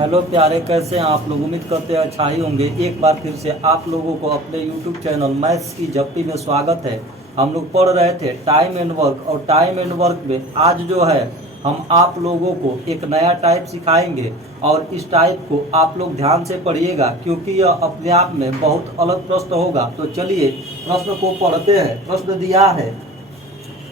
Hello प्यारे, कैसे हैं आप लोग। उम्मीद करते हैं अच्छा ही होंगे। एक बार फिर से आप लोगों को अपने यूट्यूब चैनल मैथ्स की झप्पी में स्वागत है। हम लोग पढ़ रहे थे टाइम एंड वर्क, और टाइम एंड वर्क में आज जो है हम आप लोगों को एक नया टाइप सिखाएंगे। और इस टाइप को आप लोग ध्यान से पढ़िएगा, क्योंकि यह अपने आप में बहुत अलग प्रश्न होगा। तो चलिए प्रश्न को पढ़ते हैं। प्रश्न दिया है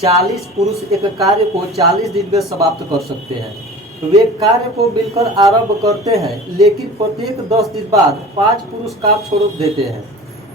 40 पुरुष एक कार्य को 40 दिन में समाप्त कर सकते हैं। वे कार्य को मिलकर आरंभ करते हैं, लेकिन प्रत्येक 10 दिन बाद 5 पुरुष काम छोड़ देते हैं।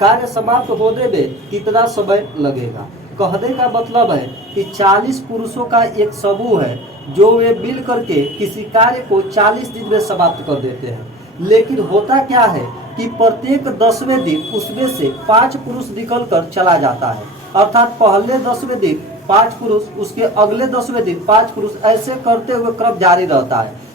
कार्य समाप्त होने में कितना समय लगेगा। कहने का मतलब है कि 40 पुरुषों का एक समूह है जो वे मिल करके किसी कार्य को 40 दिन में समाप्त कर देते हैं। लेकिन होता क्या है कि प्रत्येक 10वें दिन उसमें से 5 पुरुष निकल कर चला जाता है। अर्थात पहले 10वें दिन 5 पुरुष, उसके अगले 10वें दिन 5 पुरुष, ऐसे करते हुए क्रम जारी रहता है।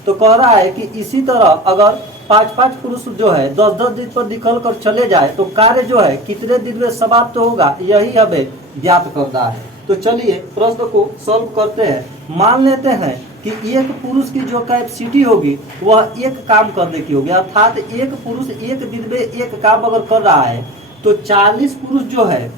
तो कह रहा है कि इसी तरह अगर 5-5 पुरुष जो है 10-10 दिन पर निकल कर चले जाए तो कार्य जो है कितने दिन में समाप्त होगा, यही हमें ज्ञात करना है। तो चलिए प्रश्न को सॉल्व करते हैं। मान लेते हैं कि एक पुरुष की जो कैपेसिटी होगी वह एक काम करने की होगी। अर्थात एक पुरुष एक दिन में एक काम अगर कर रहा है तो 40 पुरुष जो है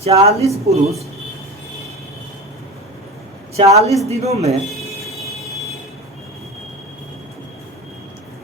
40 पुरुष 40 दिनों में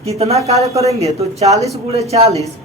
कितना कार्य करेंगे। तो 40 गुणे 40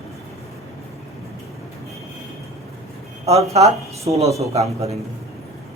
अर्थात 1600 काम करेंगे।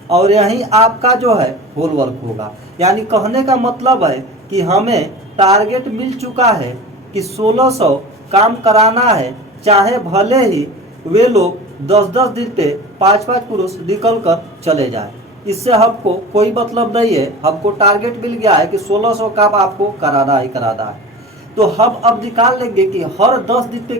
और यही आपका जो है होल वर्क होगा। यानी कहने का मतलब है कि हमें टारगेट मिल चुका है कि 1600 काम कराना है, चाहे भले ही वे लोग 10-10 दिन पे 5-5 पुरुष निकल कर चले जाए। इससे हमको कोई मतलब नहीं है। हमको टारगेट मिल गया है कि 1600 काम आपको कराना ही कराना है। तो हम अब निकाल लेंगे कि हर 10 दिन पे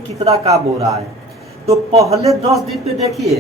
कितना काम हो रहा है। तो पहले 10 दिन पे देखिए,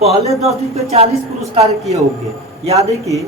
पहले 10 दिन पे 40 पुरुष कार्य किए होंगे। यानी कि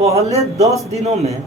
पहले 10 दिनों में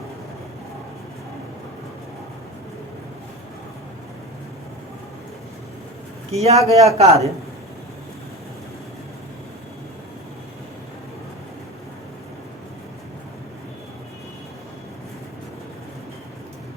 किया गया कार्य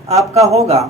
आपका होगा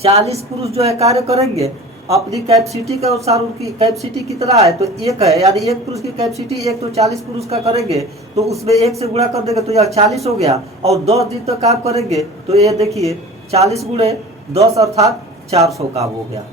40 पुरुष जो है कार्य करेंगे अपनी कैपेसिटी के अनुसार। उनकी कैपेसिटी कितना है तो एक है, यानी एक पुरुष की कैपेसिटी एक, तो 40 पुरुष का करेंगे तो उसमें एक से गुणा कर देंगे तो यह 40 हो गया। और 10 दिन तक काम करेंगे तो ये देखिए 40 गुणे 10 अर्थात 400 काम हो गया।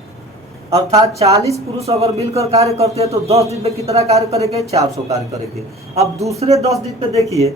अर्थात 40 पुरुष अगर मिलकर कार्य करते हैं तो 10 दिन में कितना कार्य करेंगे, 400 कार्य करेंगे। अब दूसरे 10 दिन पे देखिए,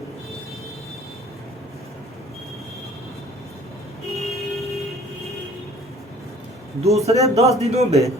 दूसरे 10 दिनों में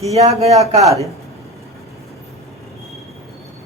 किया गया कार्य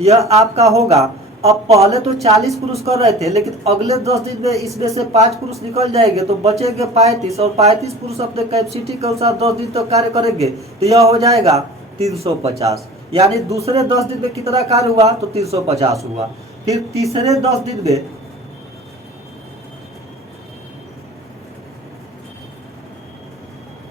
यह आपका होगा। अब पहले तो 40 पुरुष कर रहे थे, लेकिन अगले 10 दिन में इसमें से 5 पुरुष निकल जाएंगे तो बचेंगे 35, और 35 पुरुष अपने कैपेसिटी के अनुसार 10 दिन तक कार्य करेंगे तो यह हो जाएगा 350। यानी दूसरे 10 दिन में कितना कार्य हुआ तो 350 हुआ। फिर तीसरे 10 दिन में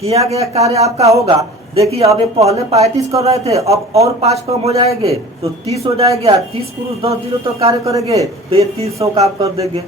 किया गया कार्य आपका होगा। देखिए अब ये पहले 35 कर रहे थे, अब और 5 कम हो जाएंगे तो 30 हो जाएगा। 30 पुरुष 10 दिनों तक कार्य करेंगे तो ये 300 काम कर देंगे।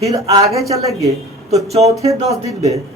फिर आगे चलेंगे तो चौथे 10 दिन में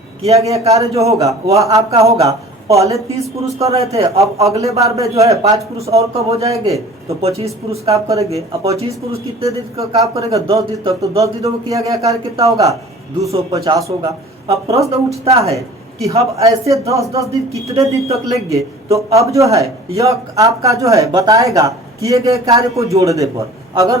किया गया कार्य जो होगा वह आपका होगा। पहले 30 पुरुष कर रहे थे, अब अगले बार में जो है 5 पुरुष और कम हो जाएंगे तो 25 पुरुष काम करेंगे। अब 25 पुरुष कितने दिन का काम करेगा, 10 दिन तक। तो 10 दिनों में किया गया कार्य कितना होगा, 250 होगा। अब प्रश्न उठता है कि हम ऐसे 10-10 दिन कितने दिन तक लेंगे। तो अब जो है यह आपका जो है बताएगा किए गए कार्य को जोड़ने पर। अगर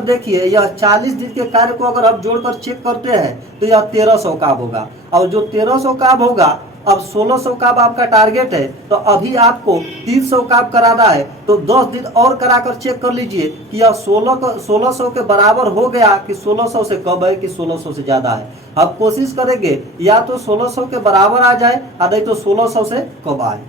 देखिए यह 40 दिन के कार्य को अगर हम जोड़कर चेक करते हैं तो यह 1300 काम होगा। और जो 1300 काम होगा अब 1600 का आपका टारगेट है, तो अभी आपको 300 का कराना है, तो 10 दिन और कराकर चेक कर लीजिए कि यह 1600 के बराबर हो गया कि 1600 से कम है कि 1600 से ज़्यादा है। अब कोशिश करेंगे या तो 1600 के बराबर आ जाए या नहीं तो 1600 से कम आए।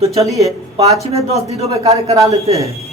तो चलिए 5वें 10 दिनों में कार्य करा लेते हैं।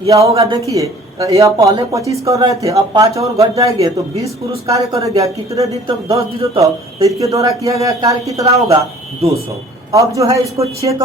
यह होगा, देखिए यह पहले 25 कर रहे थे, अब 5 और घट जाएंगे तो 20 पुरुष कार्य करेंगे। कितने दिन तक? 10 दिनों तक। तो इनके द्वारा किया गया कार्य कितना होगा? 200। अब जो है इसको चेक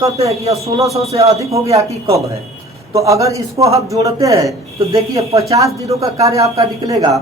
करते हैं कि यह 1600 से अधिक हो गया कि कम है। तो अगर इसको हम जोड़ते हैं तो देखिए 50 दिनों का कार्य आपका निकलेगा।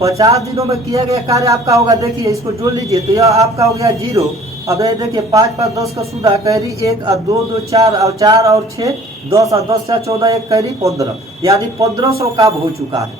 पचास दिनों में किया गया कार्य आपका होगा, देखिए इसको जोड़ लीजिए तो यह आपका हो गया 0। अब ये देखिए 5 5 10 का सूदा, कैरी 1 और 2 2 4 और 4 और 6 10 और 10 4 14 1 कैरी 15, यानी 1500 काम हो चुका है।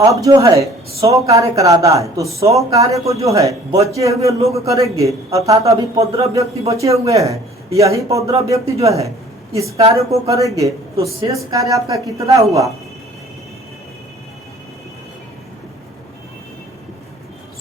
अब जो है 100 कार्य कराना है, तो 100 कार्य को जो है बचे हुए लोग करेंगे, अर्थात अभी 15 व्यक्ति बचे हुए हैं। यही 15 व्यक्ति जो है इस कार्य को करेंगे, तो शेष कार्य आपका कितना हुआ?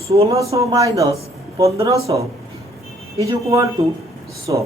1600 माइनस 1500 इज इक्वल टू 100,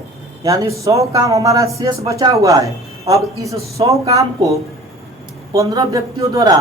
यानी 100 काम हमारा शेष बचा हुआ है। अब इस 100 काम को 15 व्यक्तियों द्वारा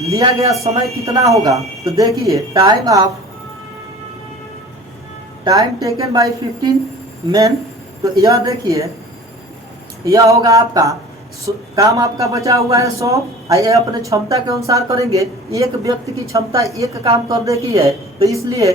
लिया गया समय कितना होगा? तो देखिए टाइम टेकन बाय 15 मैन, तो यह देखिए यह होगा आपका काम आपका बचा हुआ है 100। ये अपने क्षमता के अनुसार करेंगे। एक व्यक्ति की क्षमता एक काम करने की है, तो इसलिए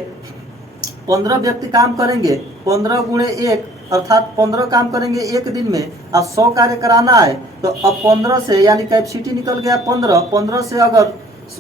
15 व्यक्ति काम करेंगे, 15 गुणे 1 अर्थात 15 काम करेंगे एक दिन में। अब 100 कार्य कराना है, तो अब 15 से यानी कैपेसिटी निकल गया 15 से अगर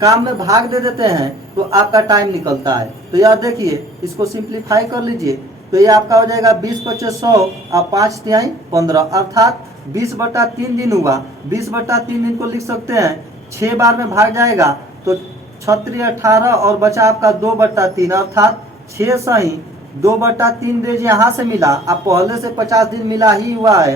काम में भाग दे देते हैं तो आपका टाइम निकलता है। तो यह देखिए इसको सिंप्लीफाई कर लीजिए, तो ये आपका हो जाएगा 20 25 100 और 5 तिहाई 15, अर्थात 20/3 दिन हुआ। 20/3 दिन को लिख सकते हैं 6 बार में भाग जाएगा तो 36 18 और बचा आपका 2/3, अर्थात 6 सही 2/3 डेज यहाँ से मिला। अब पहले से 50 दिन मिला ही हुआ है,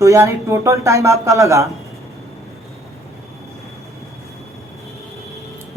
तो यानी टोटल टाइम आपका लगा,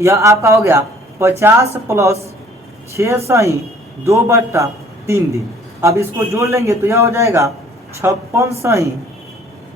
यह आपका हो गया 50 + 6 सही 2/3 दिन। अब इसको जोड़ लेंगे तो यह हो जाएगा 56 सही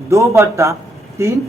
2/3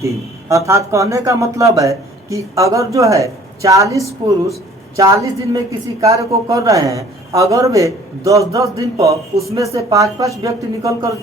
दिन। अर्थात कहने का मतलब है कि अगर जो है 40 पुरुष 40 दिन में किसी कार्य को कर रहे हैं, अगर वे 10-10 दिन पर उसमें से 5-5 व्यक्ति निकल कर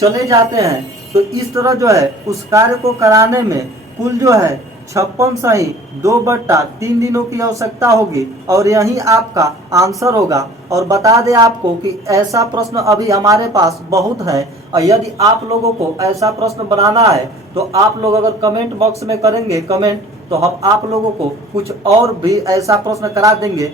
चले जाते हैं, तो इस तरह जो है उस कार्य को कराने में कुल जो है 56 सही 2/3 दिनों की आवश्यकता होगी, और यही आपका आंसर होगा। और बता दें आपको कि ऐसा प्रश्न अभी हमारे पास बहुत है, और यदि आप लोगों को ऐसा प्रश्न बनाना है तो आप लोग अगर कमेंट बॉक्स में करेंगे कमेंट, तो हम आप लोगों को कुछ और भी ऐसा प्रश्न करा देंगे।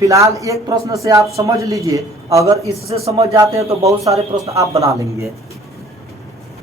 फिलहाल एक प्रश्न से आप समझ लीजिए, अगर इससे समझ जाते हैं तो बहुत सारे प्रश्न आप बना लेंगे।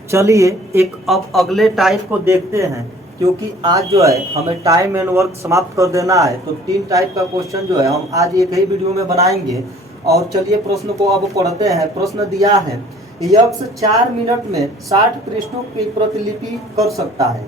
चलिए एक अब अगले टाइप को देखते हैं, क्योंकि आज जो है हमें टाइम एंड वर्क समाप्त कर देना है, तो 3 टाइप का क्वेश्चन जो है हम आज एक ही वीडियो में बनाएंगे। और चलिए प्रश्न को अब पढ़ते हैं। प्रश्न दिया है, यक्ष 4 मिनट में 60 पृष्ठों की प्रतिलिपि कर सकता है।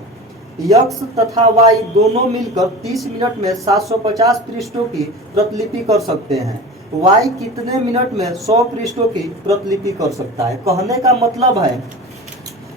यक्ष तथा वाई दोनों मिलकर 30 मिनट में 750 पृष्ठों की प्रतिलिपि कर सकते हैं। वाई कितने मिनट में 100 पृष्ठों की प्रतिलिपि कर सकता है? कहने का मतलब है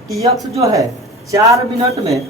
कि यक्ष जो है 4 मिनट में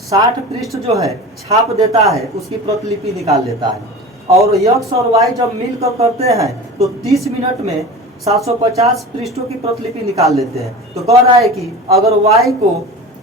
60 पृष्ठ जो है छाप देता है, उसकी प्रतिलिपि निकाल लेता है। और यक्ष और वाई जब मिलकर करते हैं तो 30 मिनट में 750 पृष्ठों की प्रतिलिपि निकाल लेते हैं। तो कह रहा है कि अगर वाई को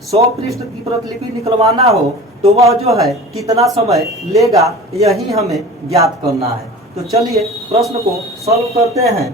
100 पृष्ठ की प्रतिलिपि निकलवाना हो तो वह जो है कितना समय लेगा, यही हमें ज्ञात करना है। तो चलिए प्रश्न को सॉल्व करते हैं।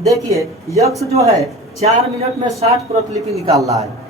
देखिए यक्ष जो है 4 मिनट में 60 प्रतिलिपि निकाल रहा है।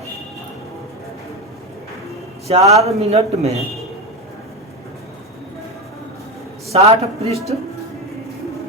4 मिनट में 60 पृष्ठ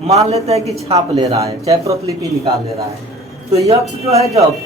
मान लेते हैं कि छाप ले रहा है, चाहे प्रतिलिपि निकाल ले रहा है। तो यक्ष जो है जब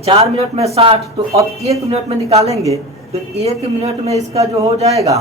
4 मिनट में 60, तो अब 1 मिनट में निकालेंगे तो 1 मिनट में इसका जो हो जाएगा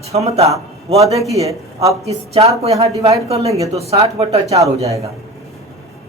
क्षमता, वह देखिए अब इस 4 को यहाँ डिवाइड कर लेंगे तो 60/4 हो जाएगा।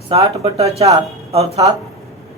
60/4 अर्थात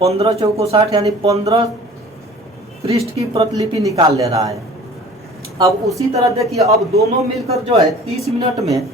15 चौको 60 यानी 15 पृष्ठ की प्रतिलिपि निकाल ले रहा है। अब उसी तरह देखिए अब दोनों मिलकर जो है 30 मिनट में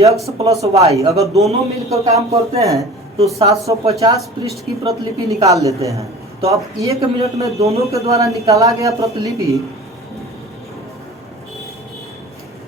x प्लस y अगर दोनों मिलकर काम करते हैं तो 750 पृष्ठ की प्रतिलिपि निकाल लेते हैं। तो अब 1 मिनट में दोनों के द्वारा निकाला गया प्रतिलिपि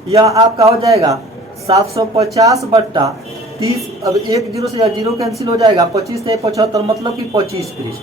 यह आपका हो जाएगा 750/30। अब 1 जीरो से या जीरो कैंसिल हो जाएगा, 25 से 75 मतलब कि 25 पृष्ठ।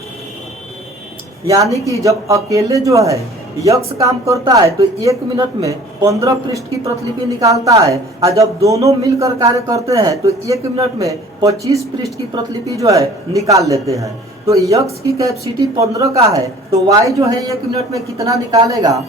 यानी कि जब अकेले जो है यक्ष काम करता है तो 1 मिनट में 15 पृष्ठ की प्रतिलिपि निकालता है, और जब दोनों मिलकर कार्य करते हैं तो 1 मिनट में 25 पृष्ठ की प्रतिलिपि जो है निकाल लेते हैं। तो यक्ष की कैपेसिटी 15 का है, तो y जो है 1 मिनट में कितना निकालेगा,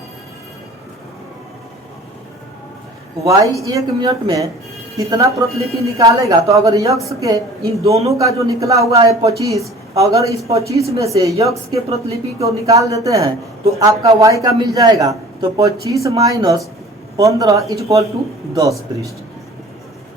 y 1 मिनट में कितना प्रतिलिपि निकालेगा। तो अगर यक्ष के इन दोनों का जो निकला हुआ है 25, अगर इस 25 में से यक्ष के प्रतिलिपि को निकाल देते हैं तो आपका y का मिल जाएगा। तो 25 माइनस 15 = 10 पृष्ठ।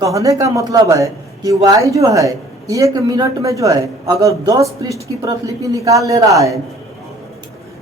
कहने का मतलब है कि y जो है 1 मिनट में जो है अगर 10 पृष्ठ की प्रतिलिपि निकाल ले रहा है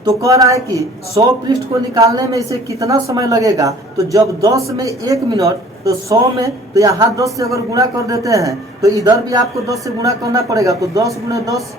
तो कह रहा है कि 100 पृष्ठ को निकालने में इसे कितना समय लगेगा। तो जब 10 में 1 मिनट तो 100 में, तो यहाँ 10 से अगर गुणा कर देते हैं तो इधर भी आपको 10 से गुणा करना पड़ेगा। तो 10 × 10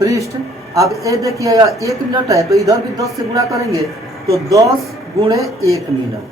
पृष्ठ। अब ये देखिए 1 मिनट है तो इधर भी 10 से गुणा करेंगे तो 10 × 1 मिनट,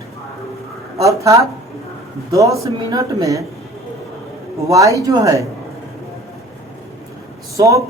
अर्थात 10 मिनट में y जो है 100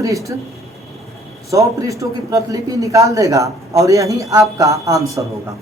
पृष्ठों की प्रतिलिपि निकाल देगा और यही आपका आंसर होगा।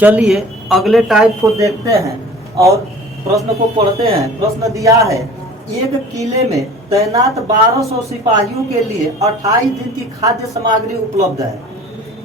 चलिए अगले टाइप को देखते हैं और प्रश्न को पढ़ते हैं। प्रश्न दिया है, एक किले में तैनात 1200 सिपाहियों के लिए 28 दिन की खाद्य सामग्री उपलब्ध है।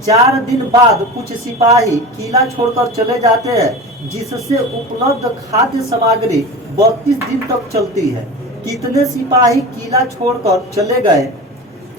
4 दिन बाद कुछ सिपाही किला छोड़कर चले जाते हैं, जिससे उपलब्ध खाद्य सामग्री 32 दिन तक चलती है। कितने सिपाही किला छोड़कर चले गए।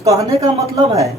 कहने का मतलब है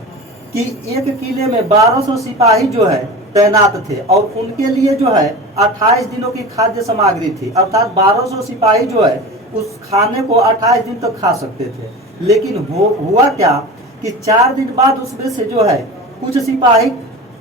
कि एक किले में 1200 सिपाही जो है तैनात थे और उनके लिए जो है 28 दिनों की खाद्य सामग्री थी, अर्थात 1200 सिपाही जो है उस खाने को 28 दिन तक खा सकते थे। लेकिन हुआ क्या कि 4 दिन बाद उसमें से जो है कुछ सिपाही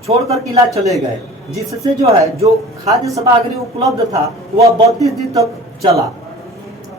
छोड़कर किला चले गए, जिससे जो है जो खाद्य सामग्री उपलब्ध था वह 32 दिन तक चला।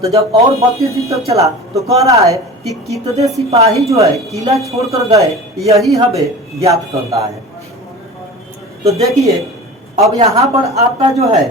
तो जब और 32 दिन तक चला तो कह रहा है कि कितने सिपाही जो है किला छोड़कर गए, यही हमें ज्ञात करता है। तो देखिए अब यहाँ पर आपका जो है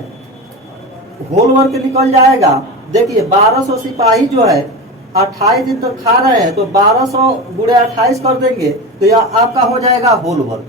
होल वर्क निकल जाएगा। देखिए 1200 सिपाही जो है 28 दिन तक खा रहे हैं, तो 1200 × 28 कर देंगे तो यह आपका हो जाएगा होल वर्क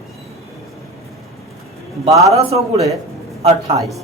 1200 × 28।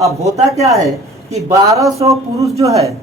अब होता क्या है कि 1200 पुरुष जो है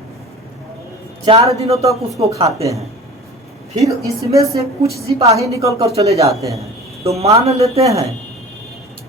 4 दिनों तक उसको खाते हैं, फिर इसमें से कुछ सिपाही निकल कर चले जाते हैं। तो मान लेते हैं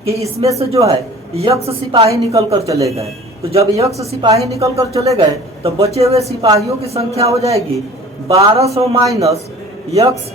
कि इसमें से जो है यक्ष सिपाही निकल कर चले गए। तो जब यक्ष सिपाही निकल कर चले गए तो बचे हुए सिपाहियों की संख्या हो जाएगी 1200 माइनस यक्ष,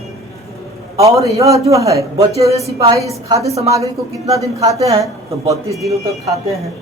और यह जो है बचे हुए सिपाही इस खाद्य सामग्री को कितना दिन खाते हैं, तो 32 दिनों तक खाते हैं।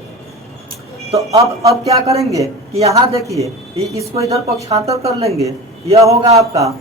तो अब क्या करेंगे कि यहाँ देखिए इसको इधर पक्षांतर कर लेंगे। यह होगा आपका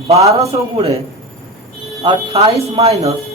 1200 × 28 माइनस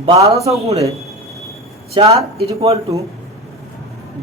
1200 × 4 =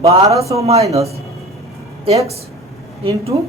1200 माइनस x ×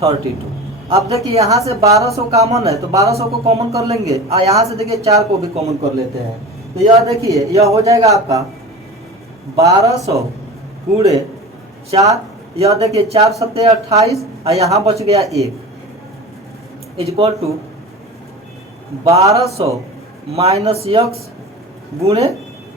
32। अब देखिए यहाँ से 1200 कॉमन है तो 1200 को कॉमन कर लेंगे, और यहाँ से देखिए 4 को भी कॉमन कर लेते हैं। तो यह देखिए यह हो जाएगा आपका 1200 × 4, यह देखिए 4 × 7 = 28, और यहाँ बच गया 1 = 1200 माइनस x ×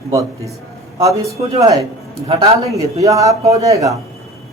32। अब इसको जो है घटा लेंगे तो यह आपका हो जाएगा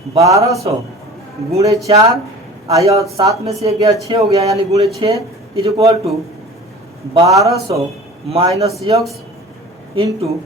1200 × 4, यह 7 में से गया 6 हो गया, यानी × 6 = 1200 माइनस x ×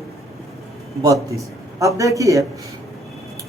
32। अब देखिए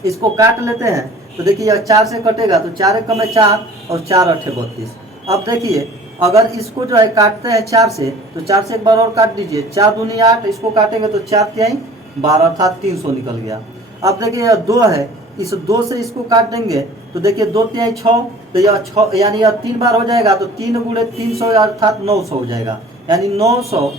इसको काट लेते हैं तो देखिए यह 4 से कटेगा तो 4 एक में 4 और 4 अठे 32। अब देखिए अगर इसको जो है काटते हैं 4 से तो 4 से एक बार और काट दीजिए, 4 दूनी 8, इसको काटेंगे तो 4 तिहाई 12 अर्थात 300 निकल गया। अब देखिए यह 2 है, इस 2 से इसको काट देंगे तो देखिए 2 तिहाई 6, तो यह 6 यानी यह 3 बार हो जाएगा तो 3 गुणे 300 अर्थात 900 हो जाएगा, यानी 900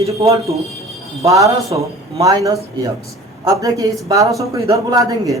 is equal to 1200 minus x। अब देखिए इस 1200 को इधर बुला देंगे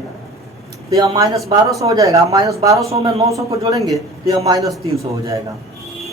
तो यह माइनस 1200 हो जाएगा, माइनस 1200 में 900 को जोड़ेंगे तो यह माइनस 300 हो जाएगा,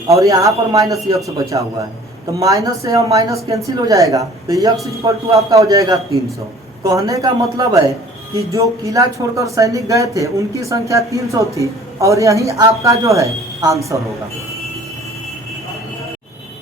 और यहाँ पर माइनस x बचा हुआ है तो माइनस से यह माइनस कैंसिल हो जाएगा तो x इक्वल टू आपका हो जाएगा 300। कहने का मतलब है कि जो किला छोड़कर सैनिक गए थे उनकी संख्या 300 थी और यही आपका जो है आंसर होगा।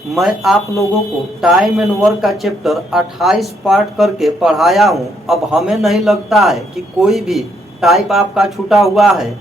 मैं आप लोगों को टाइम एंड वर्क का चैप्टर 28 पार्ट करके पढ़ाया हूं। अब हमें नहीं लगता है कि कोई भी टाइप आपका छूटा हुआ है।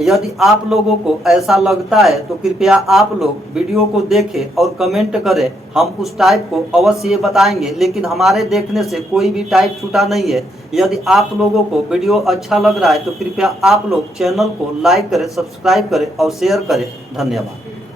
यदि आप लोगों को ऐसा लगता है तो कृपया आप लोग वीडियो को देखें और कमेंट करें, हम उस टाइप को अवश्य बताएंगे, लेकिन हमारे देखने से कोई भी टाइप छूटा नहीं है। यदि आप लोगों को वीडियो अच्छा लग रहा है तो कृपया आप लोग चैनल को लाइक करें, सब्सक्राइब करें और शेयर करें। धन्यवाद।